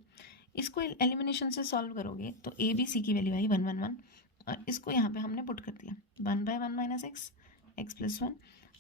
इसको एलिमिनेशन से सॉल्व करोगे तो a b c की वैल्यू आई 1 1 1, और इसको यहाँ पे हमने पुट कर दिया 1/1 - x x + 1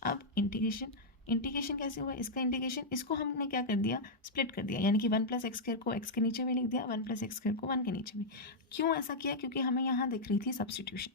अब इंटीग्रेशन, इंटीग्रेशन कैसे हुआ, इसका इंटीग्रेशन, इसको हमने क्या कर दिया, स्प्लिट कर दिया, यानी कि 1+x² को x के नीचे भी लिख दिया, 1+x² को 1 के नीचे भी। क्यों ऐसा किया, क्योंकि हमें यहाँ दिख रही थी सब्सटीट्यूशन।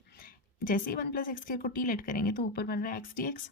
जैसे ही 1+x² को t लेट करेंगे तो ऊपर बन रहा है x dx।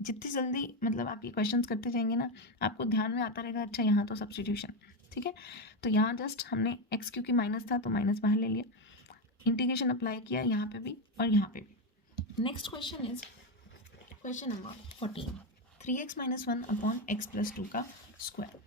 जितनी जल्दी मतलब आप ये क्वेश्चंस करते जाएंगे ना, आपको ध्यान में आता रहेगा, अच्छा यहाँ तो सब्सटीट्यूशन, ठीक है। तो यहाँ जस्ट हमने x क्योंकि माइनस था तो माइनस बाहर ले लिया, इंटीग्रेशन अप्लाई किया यहाँ पे भी और यहाँ पे भी। Next question is question number 14, 3x - 1 upon x + 2 का स्क्वायर।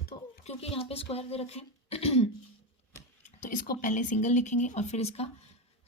तो क्योंकि यहाँ पे स्क्वायर दे रखे हैं तो इसको पहले सिंगल लिखेंगे और फिर इसका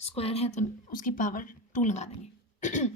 स्क्वायर है तो उसकी पावर 2 लगा देंगे।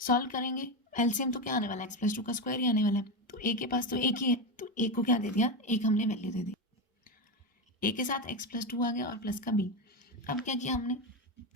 सॉल्व करेंगे, एलसीएम तो क्या आने वाला है, x + 2 का स्क्वायर ही आने वाला है। तो a के पास तो एक ही है, तो a को क्या दे दिया, एक हमने वैल्यू दे दी, a के साथ x + 2 आ गया और प्लस का b। अब क्या किया हमने,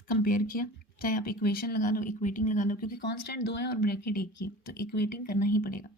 कंपेयर किया, चाहे आप इक्वेशन लगा लो, इक्वेटिंग लगा लो, क्योंकि कांस्टेंट 2 है और ब्रैकेट 1 की है तो इक्वेटिंग करना ही पड़ेगा।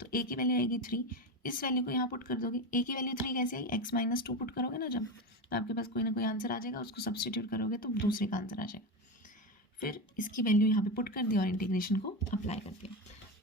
तो a की वैल्यू आएगी 3, इस वैल्यू को यहाँ पुट कर दोगे, a की वैल्यू 3 कैसे आई, x - 2 पुट करोगे ना जब, तो आपके पास कोई ना कोई आंसर आ जाएगा, उसको सब्सटीट्यूट करोगे तो दूसरे का आंसर आ जाएगा। फिर इसकी वैल्यू यहाँ पे पुट कर दी और इंटीग्रेशन को अप्लाई कर दिया।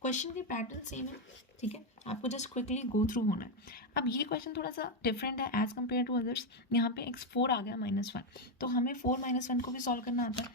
क्वेश्चन की पैटर्न सेम है, ठीक है, आपको जस्ट क्विकली गो थ्रू होना है। अब ये क्वेश्चन थोड़ा सा डिफरेंट है एज कम्पेयर टू अदर्स। यहाँ पे x4 आ गया -1, तो हमें 4 - 1 को भी सॉल्व करना आता है।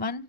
1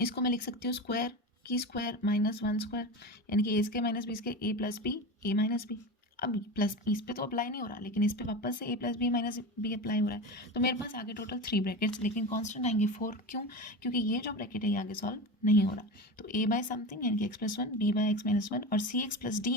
इसको मैं लिख सकती हूँ स्क्वायर की स्क्वायर -1 स्क्वायर, यानी कि a² - b² a + b a - b। अब प्लस इस पे तो अप्लाई नहीं हो रहा, लेकिन इस पे वापस से a + b - b अप्लाई हो रहा है। तो मेरे पास आगे टोटल 3 ब्रैकेट्स, लेकिन कांस्टेंट आएंगे 4। क्यों, क्योंकि ये जो ब्रैकेट है ये आगे सॉल्व नहीं हो रहा। तो a बाय समथिंग यानी कि x + 1, b बाय x - 1 और cx + d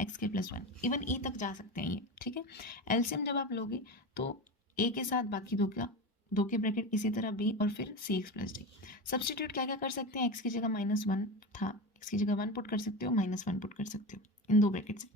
x के +1, इवन e तक जा सकते हैं ये, ठीक है। एलसीएम जब आप लोगे तो a के साथ बाकी दो के ब्रैकेट, इसी तरह b और फिर cx + d। सब्सटीट्यूट क्या क्या कर सकते हैं, x की जगह -1 था, x की जगह 1 पुट कर सकते हो, -1 पुट कर सकते हो इन दो ब्रैकेट से,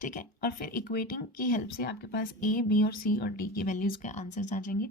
ठीक है। और फिर इक्वेटिंग की हेल्प से आपके पास a, b और c और d की वैल्यूज़ के आंसर्स आ जाएंगे।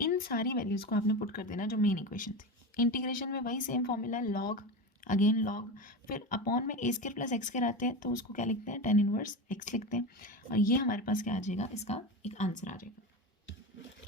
इन सारी वैल्यूज़ को आपने पुट कर देना जो मेन इक्वेशन थी। इंटीग्रेशन में वही सेम फॉर्मूला है, लॉग अगेन लॉग, फिर अपॉन में a² + x² आते हैं तो उसको क्या लिखते हैं, tan इनवर्स x लिखते हैं, और ये हमारे पास क्या आ जाएगा, इसका एक आंसर आ जाएगा।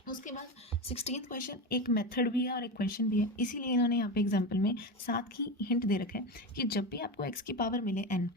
उसके बाद 16th क्वेश्चन एक मेथड भी है और एक क्वेश्चन भी है, इसीलिए इन्होंने यहाँ पे एग्जाम्पल में साथ ही हिंट दे रखा है कि जब भी आपको x की पावर मिले n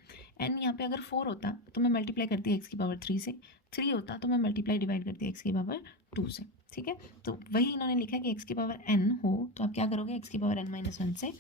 यहाँ पे अगर 4 होता तो मैं मल्टीप्लाई करती x की पावर 3 से, 3 होता तो मैं मल्टीप्लाई डिवाइड करती x की पावर 2 से, ठीक है। तो वही इन्होंने लिखा है कि x की पावर n हो तो आप क्या करोगे, x की पावर n - 1 से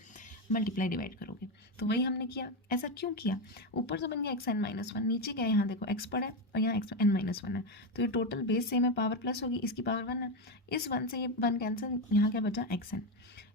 मल्टीप्लाई डिवाइड करोगे। तो वही हमने किया। ऐसा क्यों किया, ऊपर तो बन गया x n - 1, नीचे क्या है, यहाँ देखो x पड़ा है और यहाँ x n - 1 है, तो ये टोटल बेस सेम है, पावर प्लस होगी, इसकी पावर 1 है, इस 1 से ये 1 कैंसिल, यहाँ क्या बचा xn,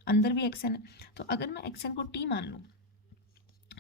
अंदर भी xn है। तो अगर मैं xn को t मान लूँ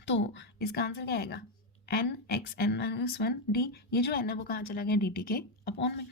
तो इसका आंसर क्या आएगा, n x n - 1 d, ये जो n है वो कहाँ चला गया, dt के अपॉन में।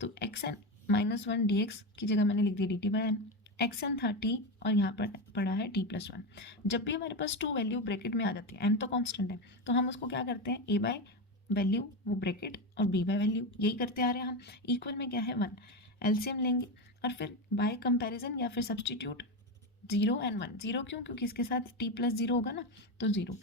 तो xn - 1 dx की जगह मैंने लिख दिया dt/n, xn था t और यहाँ पर पड़ा है t+1। जब भी हमारे पास 2 वैल्यू ब्रैकेट में आ जाती है, n तो कांस्टेंट है, तो हम उसको क्या करते हैं, a बाय वैल्यू वो ब्रैकेट और b बाय वैल्यू, यही करते आ रहे हैं हम। इक्वल में क्या है 1, एलसीएम लेंगे और फिर बाय कंपैरिजन या फिर सब्सटीट्यूट 0 and 1। 0 क्यों, क्योंकि इसके साथ t+0 होगा ना, तो 0।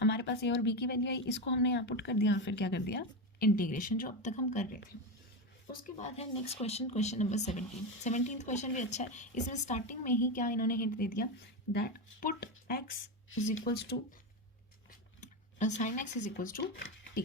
हमारे पास a और b की वैल्यू आई, इसको हमने यहाँ पुट कर दिया और फिर क्या कर दिया, इंटीग्रेशन जो अब तक हम कर रहे थे। उसके बाद है next question, question number 17th question भी अच्छा है। इसमें स्टार्टिंग में ही क्या इन्होंने हिंट दे दिया, that put x = sin x = t,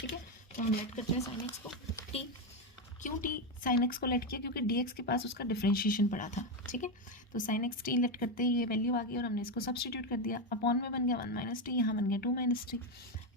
ठीक है। तो हम लेट करते हैं sin x को t। क्यों t sin x को लेट किया, क्योंकि dx के पास उसका डिफरेंशिएशन पड़ा था, ठीक है। तो sin x t लेट करते ही ये वैल्यू आ गई और हमने इसको सब्सटीट्यूट कर दिया, अपॉन में बन गया 1 - t, यहाँ बन गया 2 - t।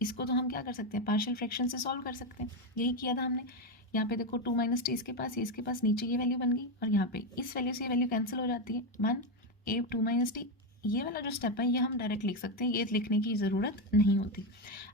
इसको तो हम क्या कर सकते हैं, पार्शियल फ्रैक्शन से सॉल्व कर सकते हैं, यही किया था हमने। यहाँ पे देखो 2 - t इसके पास, ये इसके पास, नीचे ये वैल्यू बन गई और यहाँ पे इस वैल्यू से ये वैल्यू कैंसिल हो जाती है, 1 a 2 - t। ये वाला जो स्टेप है ये हम डायरेक्ट लिख सकते हैं, ये लिखने की ज़रूरत नहीं होती।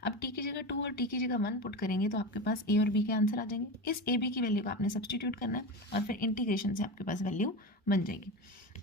अब t की जगह 2 और t की जगह 1 पुट करेंगे तो आपके पास a और b के आंसर आ जाएंगे। इस a b की वैल्यू को आपने सब्सटीट्यूट करना है और फिर इंटीग्रेशन से आपके पास वैल्यू बन जाएगी।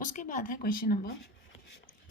उसके बाद है क्वेश्चन नंबर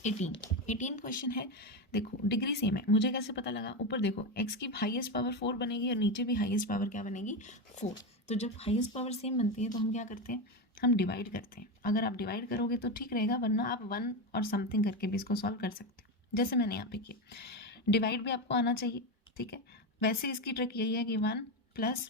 18 क्वेश्चन है। देखो डिग्री सेम है, मुझे कैसे पता लगा, ऊपर देखो x की हाईएस्ट पावर 4 बनेगी और नीचे भी हाईएस्ट पावर क्या बनेगी, 4। तो जब हाईएस्ट पावर सेम बनती है तो हम क्या करते हैं, हम डिवाइड करते हैं। अगर आप डिवाइड करोगे तो ठीक रहेगा, वरना आप 1 और समथिंग करके भी इसको सॉल्व कर सकते हो, जैसे मैंने यहाँ पे किया। डिवाइड भी आपको आना चाहिए, ठीक है। वैसे इसकी ट्रिक यही है कि 1 प्लस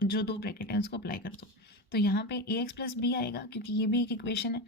जो 2 ब्रैकेट है उसको अप्लाई कर दो, तो यहाँ पे ax + b आएगा, क्योंकि ये भी एक इक्वेशन है,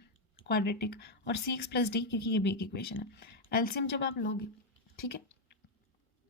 क्वाड्रेटिक, और सी एक्स प्लस डी क्योंकि ये बी की इक्वेशन है। एलसीएम जब आप लोगे, ठीक है,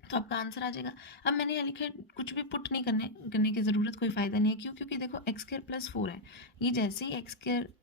तो आपका आंसर आ जाएगा। अब मैंने यहाँ लिखा है कुछ भी पुट नहीं करने की ज़रूरत, कोई फ़ायदा नहीं है। क्यों? क्योंकि देखो एक्स स्क्वायर प्लस 4 है, ये जैसे ही एक्स स्क्वायर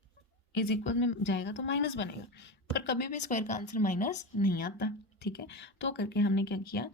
इज इक्वल में जाएगा तो माइनस बनेगा, पर कभी भी स्क्वायर का आंसर माइनस नहीं आता, ठीक है। तो करके हमने क्या किया,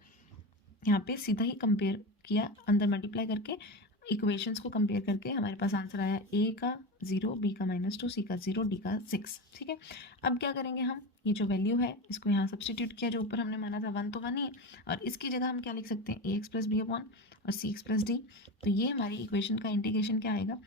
यहाँ पे सीधा ही कंपेयर किया, अंदर मल्टीप्लाई करके इक्वेशंस को कंपेयर करके हमारे पास आंसर आया ए का 0, बी का -2, सी का 0, डी का 6, ठीक है। अब क्या करेंगे हम, ये जो वैल्यू है इसको यहाँ सब्सटीट्यूट किया, जो ऊपर हमने माना था 1 तो 1 ही है, और इसकी जगह हम क्या लिख सकते हैं, a x plus B upon और सी एक्स प्लस डी। तो ये हमारी इक्वेशन का इंटीग्रेशन क्या आएगा,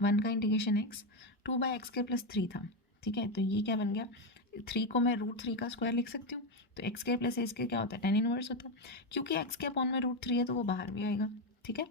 1 का इंटीग्रेशन एक्स, 2/x² + 3 था, ठीक है। तो ये क्या बन गया, 3 को मैं √3 का स्क्वायर लिख सकती हूँ, तो x² + a² क्या होता है, tan इनवर्स होता है। क्योंकि x के अपॉन में √3 है तो वो बाहर भी आएगा, ठीक है।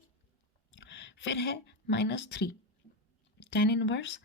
फिर है -3 tan इनवर्स,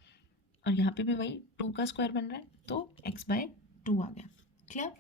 और यहाँ पे भी वही 2 का स्क्वायर बन रहा है, तो x/2 आ गया। क्लियर?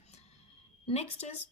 नेक्स्ट इज,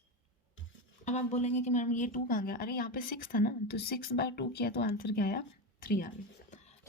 अब आप बोलेंगे कि मैम ये 2 कहाँ गया, अरे यहाँ पे 6 था ना, तो 6/2 किया तो आंसर क्या आया, 3 आ गया।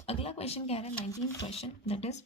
अगला क्वेश्चन क्या है, 19th question, that is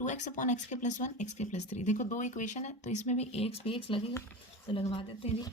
2x upon x² + 1 x² + 3। देखो दो इक्वेशन है तो इसमें भी ax bx लगेगा, तो लगवा देते हैं जी।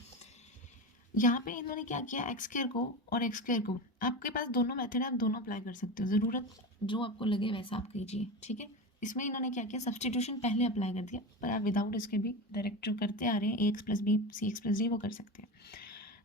यहाँ पे इन्होंने क्या किया, x² को और x² को, आपके पास दोनों मेथड है, आप दोनों अप्लाई कर सकते हो, ज़रूरत जो आपको लगे वैसा आप कीजिए, ठीक है। इसमें इन्होंने क्या किया, सब्सटीट्यूशन पहले अप्लाई कर दिया, पर आप विदाउट इसके भी डायरेक्ट जो करते आ रहे हैं ax + b cx + d वो कर सकते हैं।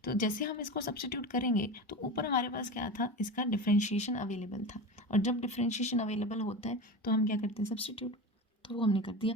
तो जैसे हम इसको सब्सटीट्यूट करेंगे तो ऊपर हमारे पास क्या था, इसका डिफरेंशिएशन अवेलेबल था, और जब डिफरेंशिएशन अवेलेबल होता है तो हम क्या करते हैं, सब्सटीट्यूट, तो वो हमने कर दिया।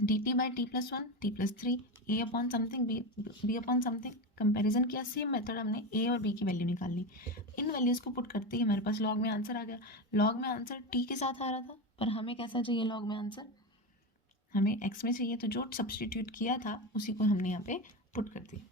dt/t + 1 t + 3 a upon something b upon something, comparison किया, सेम मेथड हमने a और b की वैल्यू निकाल ली। इन वैल्यूज़ को पुट करते ही हमारे पास लॉग में आंसर आ गया। लॉग में आंसर t के साथ आ रहा था, पर हमें कैसा चाहिए लॉग में आंसर, हमें x में चाहिए, तो जो सब्सटीट्यूट किया था उसी को हमने यहाँ पे पुट कर दिया।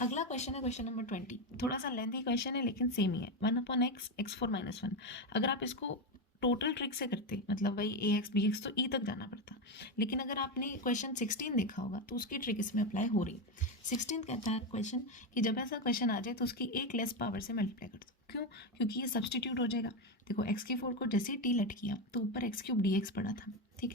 अगला क्वेश्चन है क्वेश्चन नंबर 20, थोड़ा सा लेंथी क्वेश्चन है लेकिन सेम ही है, 1/x x4 - 1। अगर आप इसको टोटल ट्रिक से करते, मतलब वही ax bx तो e तक जाना पड़ता, लेकिन अगर आपने क्वेश्चन 16 देखा होगा तो उसकी ट्रिक इसमें अप्लाई हो रही। 16 कहता है क्वेश्चन कि जब ऐसा क्वेश्चन आ जाए तो उसकी एक लेस पावर से मल्टीप्लाई कर दो। क्यों? क्योंकि ये सब्सटीट्यूट हो जाएगा। देखो x³ को जैसे ही t लट किया तो ऊपर x³ dx पड़ा था, ठीक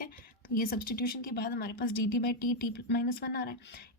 है। तो ये सब्सटीट्यूशन के बाद हमारे पास dt/t t - 1 आ रहा है।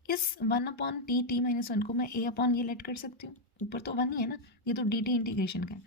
इस 1/t t - 1 को मैं a अपॉन ये लेट कर सकती हूँ, ऊपर तो 1 ही है ना, ये तो dt इंटीग्रेशन का है।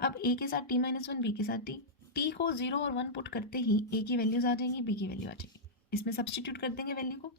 अब a के साथ t - 1, b के साथ t को 0 और 1 पुट करते ही a की वैल्यूज आ जाएंगी, b की वैल्यू आ जाएगी, इसमें सब्सटीट्यूट कर देंगे वैल्यू को,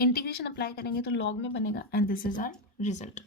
इंटीग्रेशन अप्लाई करेंगे तो लॉग में बनेगा, and this is our result.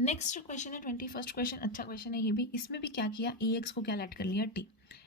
Next question है 21st क्वेश्चन, अच्छा क्वेश्चन है ये भी। इसमें भी क्या किया, ax को क्या लेट कर लिया, t।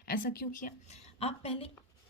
ऐसा क्यों किया, आप पहले,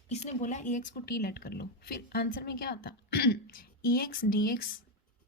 इसने बोला ax को t लेट कर लो, फिर आंसर में क्या आता ex dx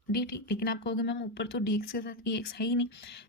dt, लेकिन आप कहोगे मैम ऊपर तो dx के साथ ax है ही नहीं,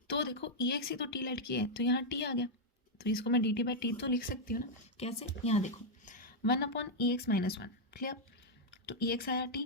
तो देखो ex ही तो t लेट किया है तो यहाँ t आ गया, तो इसको मैं dt/t तो लिख सकती हूँ ना, कैसे, यहाँ देखो 1/ex - 1, क्लियर। तो ex आया t,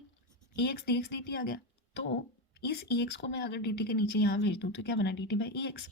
ex dx dt आ गया, तो इस ex को मैं अगर dt के नीचे यहाँ भेज दूँ तो क्या बना, dt/ex।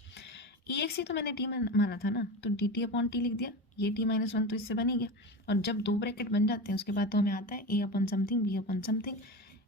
ex ही तो मैंने t माना था ना, तो dt/t लिख दिया, ये t - 1 तो इससे बन ही गया, और जब दो ब्रैकेट बन जाते हैं उसके बाद तो हमें आता है a upon something b upon something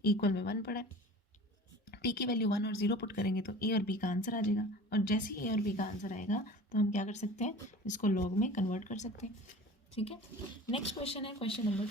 equal में 1 पड़ा है। t की वैल्यू 1 और 0 पुट करेंगे तो a और b का आंसर आ जाएगा, और जैसे ही a और b का आंसर आएगा तो हम क्या कर सकते हैं, इसको लॉग में कन्वर्ट कर सकते हैं, ठीक है। नेक्स्ट क्वेश्चन है क्वेश्चन नंबर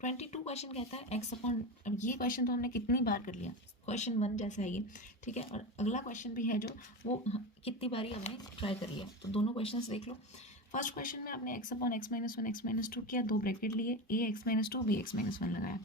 22 क्वेश्चन कहता है x अपॉन, अब ये क्वेश्चन तो हमने कितनी बार कर लिया, क्वेश्चन 1 जैसा है ये, ठीक है। और अगला क्वेश्चन भी है जो वो कितनी बारी हमने ट्राई कर लिया, तो दोनों क्वेश्चन देख लो। फर्स्ट क्वेश्चन में आपने x अपॉन x - 1 x - 2 किया, दो ब्रैकेट लिए, a x - 2 b x - 1 लगाया।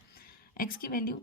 x की वैल्यू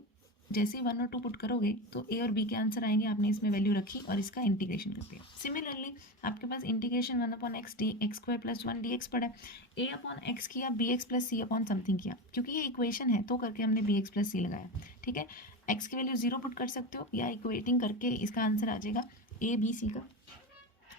जैसे ही 1 और 2 पुट करोगे तो a और b के आंसर आएंगे, आपने इसमें वैल्यू रखी और इसका इंटीग्रेशन कर दिया। सिमिलरली आपके पास इंटीग्रेशन 1/x x² + 1 dx पड़ा है, a अपॉन x किया, bx + c अपॉन समथिंग किया, क्योंकि ये इक्वेशन है तो करके हमने bx + c लगाया, ठीक है। x की वैल्यू 0 पुट कर सकते हो, या इक्वेटिंग करके इसका आंसर आ जाएगा a b c का,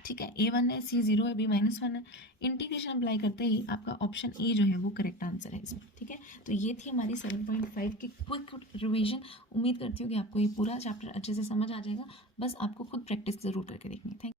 ठीक है। a1 है, c 0 है, b -1 है, इंटीग्रेशन अप्लाई करते ही आपका ऑप्शन ए जो है वो करेक्ट आंसर है इसमें, ठीक है। तो ये थी हमारी 7.5 की क्विक रिवीजन। उम्मीद करती हूँ कि आपको ये पूरा चैप्टर अच्छे से समझ आ जाएगा, बस आपको खुद प्रैक्टिस जरूर करके देखनी है। Thank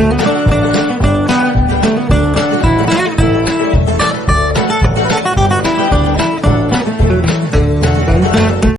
you.